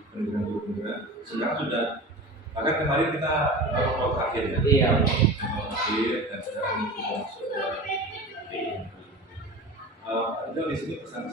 pendidikan guru tunggal. Sekarang sudah, bahkan kemarin kita baru terakhir ya. Iya. Terakhir dan sekarang kita masuk ke PI. Ada di sini pesan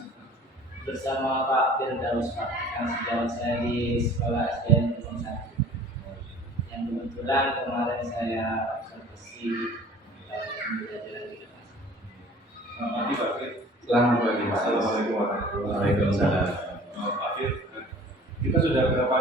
Bersama Pak Firdaus Pak, yang sejauh saya di sekolah SDN Gunung Satu. Yang kebetulan kemarin saya observasi pembelajaran di kelas. Selamat pagi Pak Fir. Selamat pagi Pak. Assalamualaikum warahmatullahi Waalaikumsalam. wabarakatuh. Pak Fir, kita sudah beberapa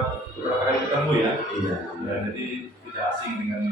kali ketemu ya. Iya. Ya, jadi tidak asing dengan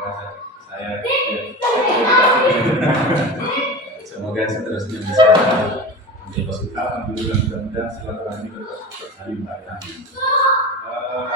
bahasa saya. Ya, saya tidak asing dengan Semoga seterusnya bisa menjadi positif. Alhamdulillah, mudah-mudahan silaturahmi bersaling baik.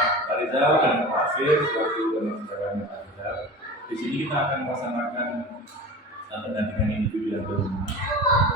Pak Rizal dan Pak Fir selaku penyelenggara Pak Rizal. Di sini kita akan melaksanakan pendampingan individu yang berguna.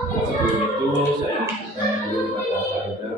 Sebelum itu saya ingin dulu kepada Pak Rizal,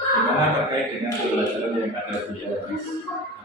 bagaimana terkait dengan pembelajaran yang ada di LPS?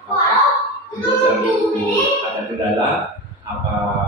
Apakah pembelajaran itu ada kendala? Apa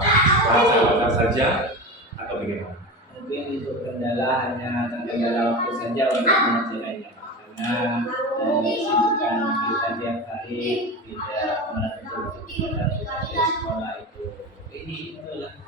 lancar saja? Atau bagaimana? Mungkin untuk kendala hanya terkendala waktu saja untuk mengajarkannya, karena kesibukan kita tiap hari tidak menentu pada tugas sekolah itu ini itulah.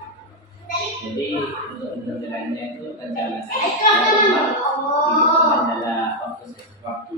Jadi untuk mengajarkannya itu kendala saja, cuma sedikit kendala waktu saja. Waktu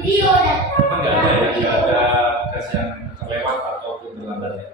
ya. Memang nggak ada ya, nggak ada tugas yang terlewat ataupun terlambat ya.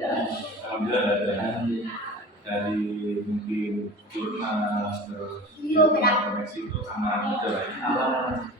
Dan Alhamdulillah nggak ada. alhamdulillah Dari mungkin jurnal terus koneksi itu aman aja lah ya. aman.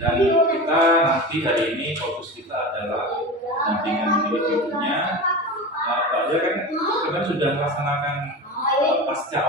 Dan kita nanti hari ini fokus kita adalah pendampingan individunya. Pak Ria kan kemarin sudah melaksanakan pasca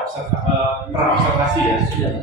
pra-observasi ya, Sudah.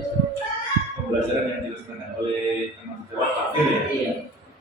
pembelajaran yang dilaksanakan oleh teman sejawat Pak Fir ya. Iya,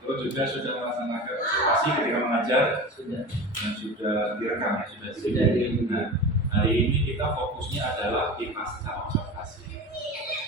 Terus juga sudah melaksanakan observasi ketika mengajar sudah. dan sudah direkam ya, sudah Sudah direkam. Nah, hari ini kita fokusnya adalah di pasca observasi.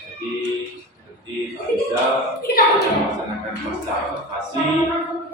Jadi seperti Pak Rizal sudah melaksanakan pasca observasi,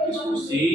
diskusi,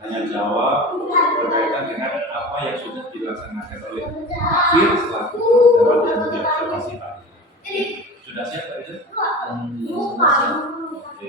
tanya jawab berkaitan dengan apa yang sudah dilaksanakan oleh Pak Fir selaku jawab yang diobservasi Pak. Sudah siap Pak Rizal? Alhamdulillah sudah siap. Oke.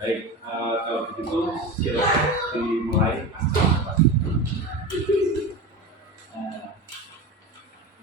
Baik, kalau begitu silakan dimulai pasca observasi.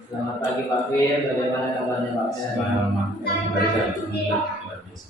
Selamat pagi Pak Fir, bagaimana kabarnya Pak Fir? Selamat pagi. Alhamdulillah luar biasa.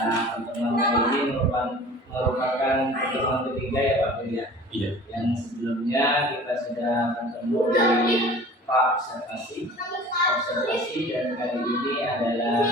Nah, pertemuan kali ini merupakan pertemuan ketiga ya Pak Fir ya. Iya. Yang sebelumnya kita sudah bertemu di Pak observasi dan kali ini adalah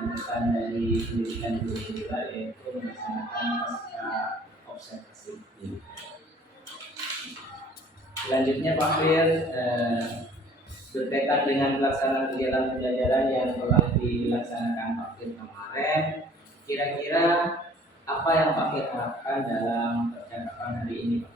lanjutan dari pendidikan guru juga, yaitu melaksanakan pasca observasi. Selanjutnya Pak Fir, berkaitan dengan pelaksanaan kegiatan pembelajaran yang telah dilaksanakan Pak Fir kemarin, kira-kira apa yang Pak Fir harapkan dalam percakapan hari ini Pak?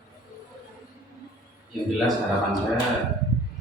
Yang jelas harapan saya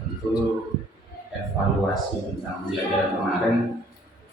tentu evaluasi tentang pembelajaran kemarin,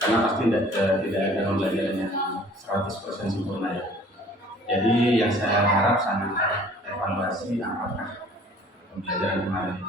karena pasti tidak ada pembelajaran yang 100% sempurna ya. Jadi yang saya harap sangat evaluasi apakah pembelajaran kemarin itu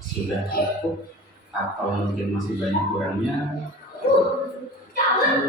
sudah cukup atau mungkin masih banyak kurangnya.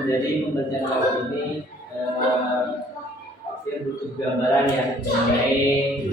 Jadi pembelajaran kali ini Pak Fir butuh gambaran ya mengenai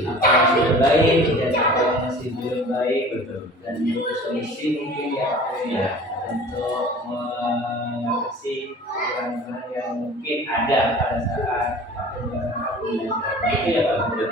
apa yang sudah baik dan apa yang masih belum baik, Betul. dan solusi mungkin ya Pak Fir ya, untuk mengatasi kekurangan yang mungkin ada pada saat Pak Fir melaksanakan pembelajaran. Itu ya Pak Fir.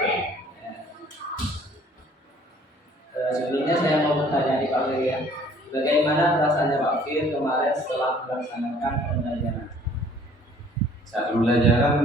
Sebelumnya saya mau bertanya di Pak Fir ya, bagaimana perasaannya Pak Fir kemarin setelah melaksanakan pembelajaran? Saat pembelajaran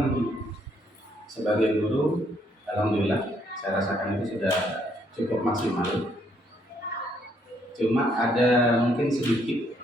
sebagai guru, alhamdulillah saya rasakan itu sudah cukup maksimal. Cuma ada mungkin sedikit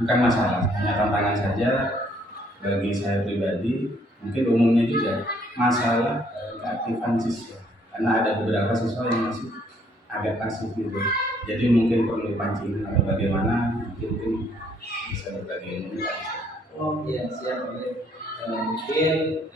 bukan masalah, hanya tantangan saja bagi saya pribadi, mungkin umumnya juga masalah keaktifan siswa, karena ada beberapa siswa yang masih agak pasif gitu. Jadi mungkin perlu pancingan atau bagaimana, mungkin bisa berbagi ilmu. Oh iya, siap Pak Fir. Mungkin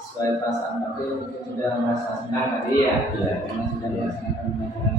sesuai perasaan Pak Fir mungkin sudah merasa senang tadi ya, Iya. karena sudah melaksanakan pembelajaran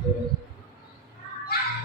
itu.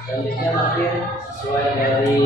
Selanjutnya Pak Fir, sesuai dari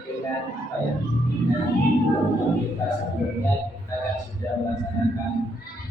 dengan apa ya, dengan program kita sebelumnya, kita kan sudah melaksanakan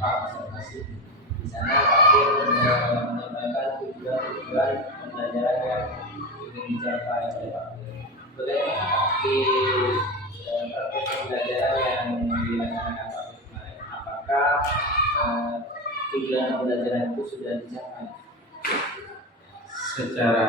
Pak observasi. Di sana Pak Fir menyampaikan tujuan pembelajaran yang ingin dicapai oleh Pak Fir. Bagaimana di praktek pembelajaran yang dilaksanakan Pak Fir kemarin? Apakah tujuan pembelajaran itu sudah dicapai? Secara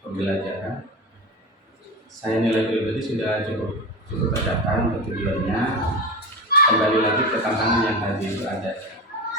pembelajaran, saya nilai pribadi sudah cukup tercapai untuk tujuannya. Kembali lagi ke tantangan yang tadi itu ada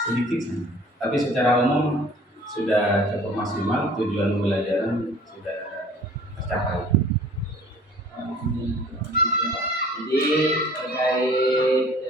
sedikit saja, tapi secara umum sudah cukup maksimal, tujuan pembelajaran sudah tercapai. Jadi terkait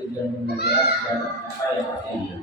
tujuan pembelajaran sudah tercapai ya Pak ya.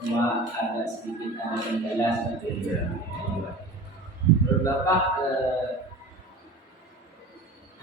Cuma agak sedikit ada kendala seperti itu. Menurut Bapak,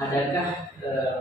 adakah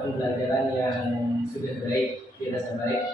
pembelajaran yang sudah baik, dirasa baik,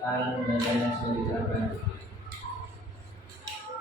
dan pembelajaran yang sudah diterapkan?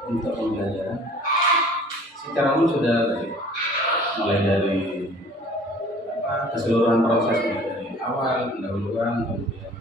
Untuk pembelajaran, secara umum sudah baik, mulai dari keseluruhan proses, mulai dari awal pendahuluan, kemudian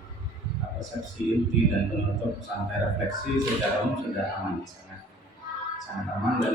persepsi inti dan penutup sampai refleksi, secara umum sudah aman, sangat aman. Dan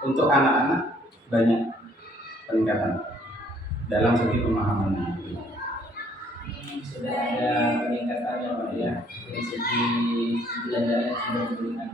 untuk anak-anak banyak peningkatan dalam segi pemahamannya. Sudah ada peningkatannya Pak ya, dari segi pembelajaran yang sudah diberikan.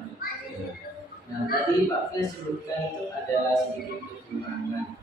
Nah tadi Pak Fir sebutkan itu ada sedikit kekurangan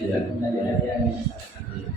dalam pembelajaran yang dilaksanakan.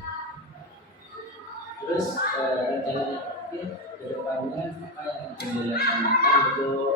Terus rencana Pak Fir ke depannya apa yang akan dilaksanakan untuk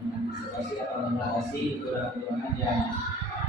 mengantisipasi atau mengatasi kekurangan yang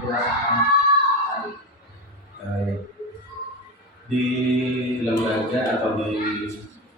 dirasakan tadi? Di lembaga atau di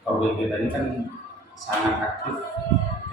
Korwil kita ini kan sangat aktif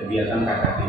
kegiatan KKD.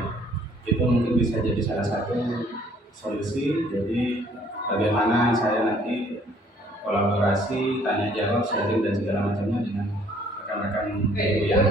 Itu mungkin bisa jadi salah satu solusi. Jadi bagaimana saya nanti kolaborasi, tanya jawab, sharing dan segala macamnya dengan rekan-rekan guru yang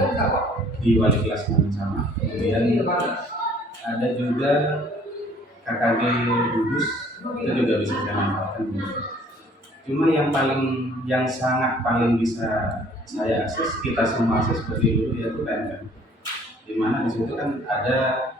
di wali kelas sama. Kemudian ada juga KKD gugus, itu juga bisa kita manfaatkan. Cuma yang sangat paling bisa saya akses, kita semua akses seperti dulu, yaitu PMM. Dimana di situ kan ada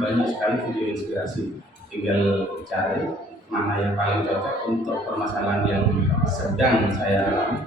banyak sekali video inspirasi. Tinggal cari mana yang paling cocok untuk permasalahan yang sedang saya alami.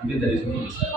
Mungkin dari sini bisa.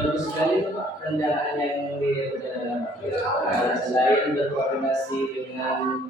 Bagus sekali itu Pak perencanaan yang direncanakan Pak. Selain berkoordinasi dengan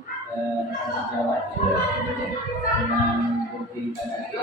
sejawat dengan bukti KKD,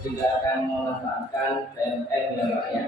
juga akan memanfaatkan PMM ya Pak ya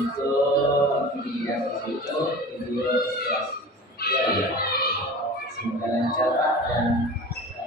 untuk video inspirasi. Ya. Semoga lancar Pak, dan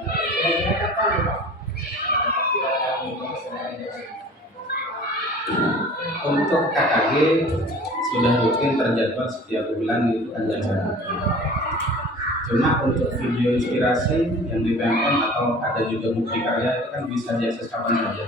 kira-kira kapan Pak kira akan melaksanakan? Untuk KKG sudah rutin terjadwal setiap bulan itu ada satu. Cuma untuk video inspirasi yang di PMM atau ada juga bukti karya itu kan bisa diakses kapan saja.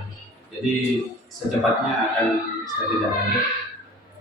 Jadi secepatnya akan saya tidak lanjut.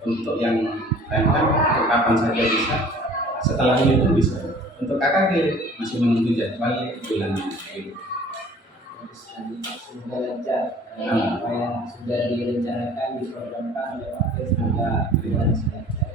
Untuk yang PMM untuk kapan saja bisa. Setelah ini pun bisa. Untuk KKG masih menunggu jadwal bulan ini. Semoga lancar apa yang sudah direncanakan, diprogramkan oleh Pak Fir, semoga berjalan lancar.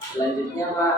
Selanjutnya Pak,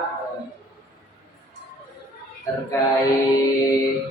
terkait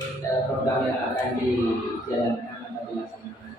program yang akan dijalankan atau dilaksanakan,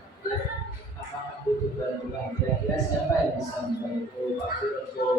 apakah butuh bantuan? Kira-kira siapa yang bisa membantu Pak Fir untuk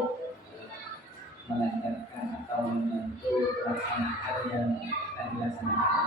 melancarkan atau membantu pelaksanaan yang akan dilaksanakan?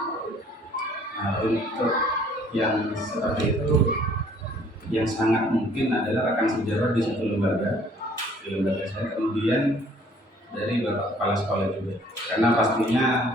Nah, untuk yang seperti itu, yang sangat mungkin adalah rekan sejarah di satu lembaga, di lembaga saya, kemudian dari Bapak Kepala Sekolah juga. Karena pastinya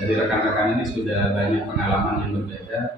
dari rekan-rekan ini sudah banyak pengalaman yang berbeda,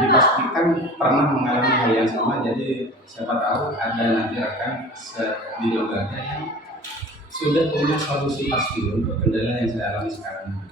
dipastikan pernah mengalami hal yang sama. Jadi siapa tahu ada nanti rekan di lembaga yang sudah punya solusi pasti untuk kendala yang saya alami sekarang.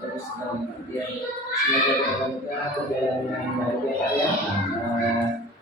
Terus kemudian semoga kita berjalan dengan baik ya Pak ya.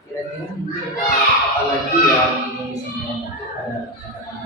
Kira-kira mungkin apa lagi yang ingin disampaikan kepada rekan-rekan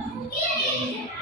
ini?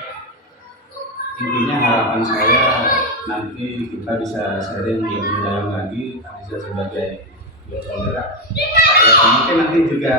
Intinya harapan saya nanti kita bisa sharing lebih dalam lagi, bisa sebagai penggerak. Saya mungkin nanti juga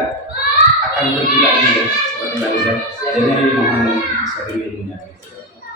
akan bergerak juga seperti Aiza. Jadi mohon sharing ilmunya.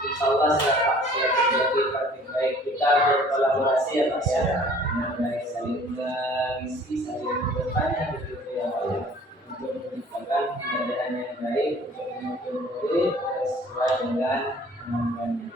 Insyaallah siap terjadi praktik baik, kita berkolaborasi ya Pak ya. Dengan baik. saling mengisi, saling bertanya begitu ya Pak ya, untuk menciptakan pembelajaran yang baik untuk murid sesuai dengan kemampuannya.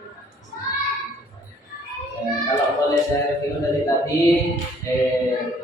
Kalau boleh saya review dari tadi,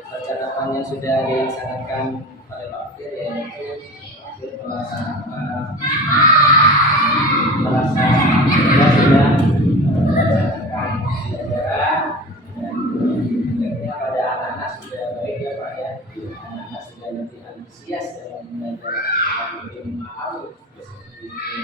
percakapan yang sudah dilaksanakan oleh Pak Fir, yaitu Pak Fir merasa kita sudah melaksanakan pelajaran dan efeknya pada anak-anak sudah baik ya Pak ya, anak-anak sudah lebih antusias dalam belajar, lebih memahami seperti ini.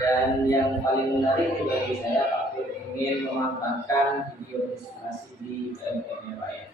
Dan yang paling menarik bagi saya, Pak Fir ingin memanfaatkan video presentasi di PMK ya Pak ya.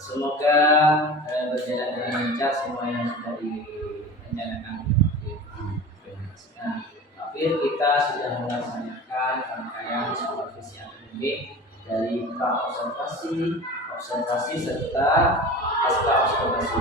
Semoga berjalan dengan lancar semua yang sudah direncanakan Pak Fir. Nah, Pak Fir, kita sudah melaksanakan rangkaian supervisi akademik dari pra observasi, observasi serta pasca observasi.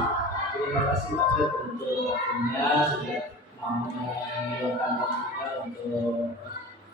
Terima kasih Pak Fir untuk waktunya, sudah mau meluangkan waktunya untuk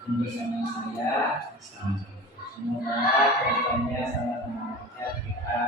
bersama saya. Semoga kedepannya sama-sama saja kita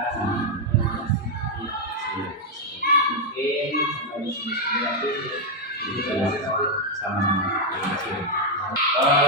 mungkin sampai di sini lagi. Sama-sama. Terima kasih.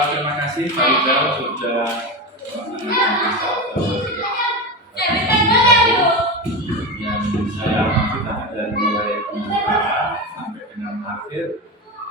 Terima kasih Pak Rizal sudah yang saya maksud dari mulai pembukaan sampai dengan akhir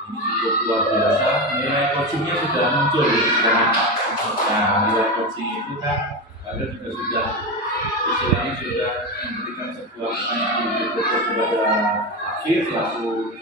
ini cukup luar biasa. Nilai coachingnya sudah muncul di sekarang. Nah, nilai coaching itu kan kalian juga sudah istilahnya sudah memberikan sebuah pertanyaan yang kepada akhir selaku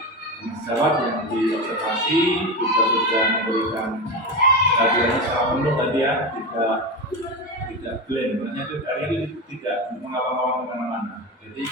jawab yang diobservasi, juga sudah memberikan kajiannya secara penuh tadi ya, tidak blend, maksudnya itu kalian itu tidak mengawang-awang kemana-mana. Jadi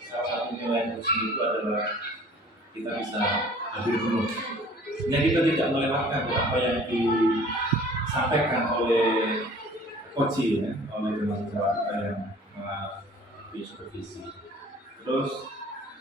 salah satu nilai coaching itu adalah kita bisa hadir penuh, sehingga kita tidak melewatkan apa yang disampaikan oleh coaching ya, oleh mahasiswa kita yang di supervisi. Terus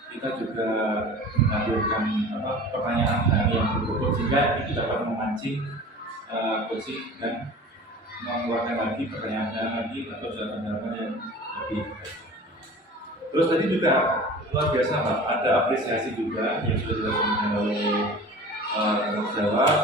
kita juga menghadirkan pertanyaan yang berbobot sehingga itu dapat memancing coaching dan mengeluarkan lagi pertanyaan lagi atau jawaban-jawaban yang lebih. Terus tadi juga luar biasa Pak, ada apresiasi juga yang sudah dilakukan oleh teman jawab,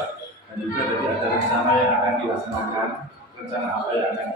dan juga tadi ada rencana yang akan dilaksanakan, rencana apa yang akan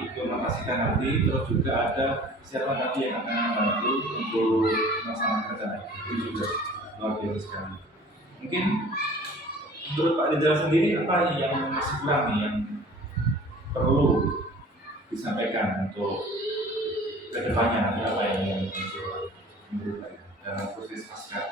implementasikan nanti. Terus juga ada siapa nanti yang akan membantu untuk melaksanakan rencana itu juga luar biasa sekali. Mungkin menurut Pak Rizal sendiri apa yang masih kurang nih yang perlu disampaikan untuk kedepannya, nanti apa yang menurut Pak dalam proses pasca?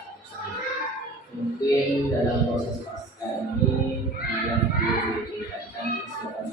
Mungkin dalam proses pasca ini yang perlu ditingkatkan kesiapan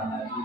lagi,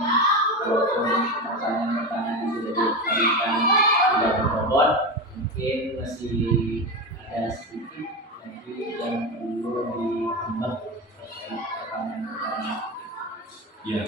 walaupun pertanyaan-pertanyaan yang sudah diberikan sudah berbobot, mungkin masih ada sedikit lagi yang perlu ditambah terkait pertanyaan-pertanyaan. Ya,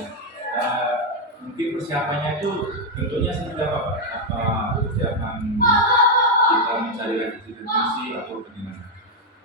mungkin persiapannya itu bentuknya seperti apa Pak? Apa persiapan kita mencari revisi atau bagaimana?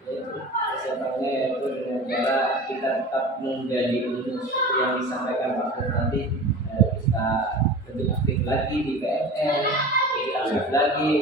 Yaitu persiapannya yaitu dengan cara kita tetap menggali ilmu seperti yang disampaikan Pak Fir nanti, kita lebih aktif lagi di PNN, lebih aktif lagi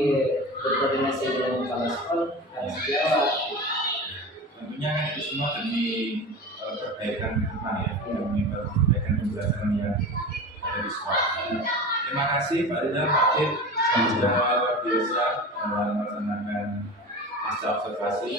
berkoordinasi dengan kepala sekolah dan sejawat. Tentunya kan itu semua demi perbaikan depan ya, demi perbaikan pembelajaran yang ada di sekolah. Terima kasih Pak Rizal, Pak Fir, sudah luar biasa melaksanakan pasca observasi,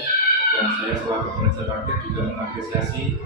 dan saya selaku pengajar praktik juga mengapresiasi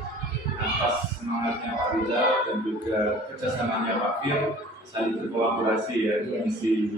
atas semangatnya Pak Rizal dan juga kerjasamanya Pak Fir saling berkolaborasi ya, mengisi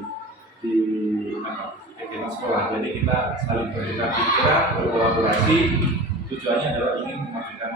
di kegiatan sekolah. Jadi kita saling bertukar pikiran, berkolaborasi. Tujuannya adalah ingin memajukan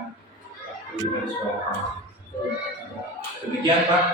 pendidikan di sekolah. Demikian Pak,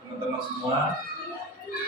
teman-teman semua.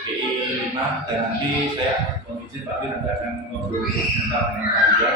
PI 5, dan nanti saya mohon izin Pak Fir nanti akan ngobrol sebentar dengan Pak Rizal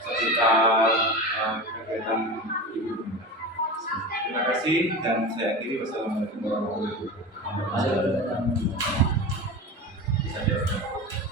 seputar kegiatan ibu. Terima kasih dan saya akhiri. Wassalamualaikum warahmatullahi wabarakatuh. Bisa jawab.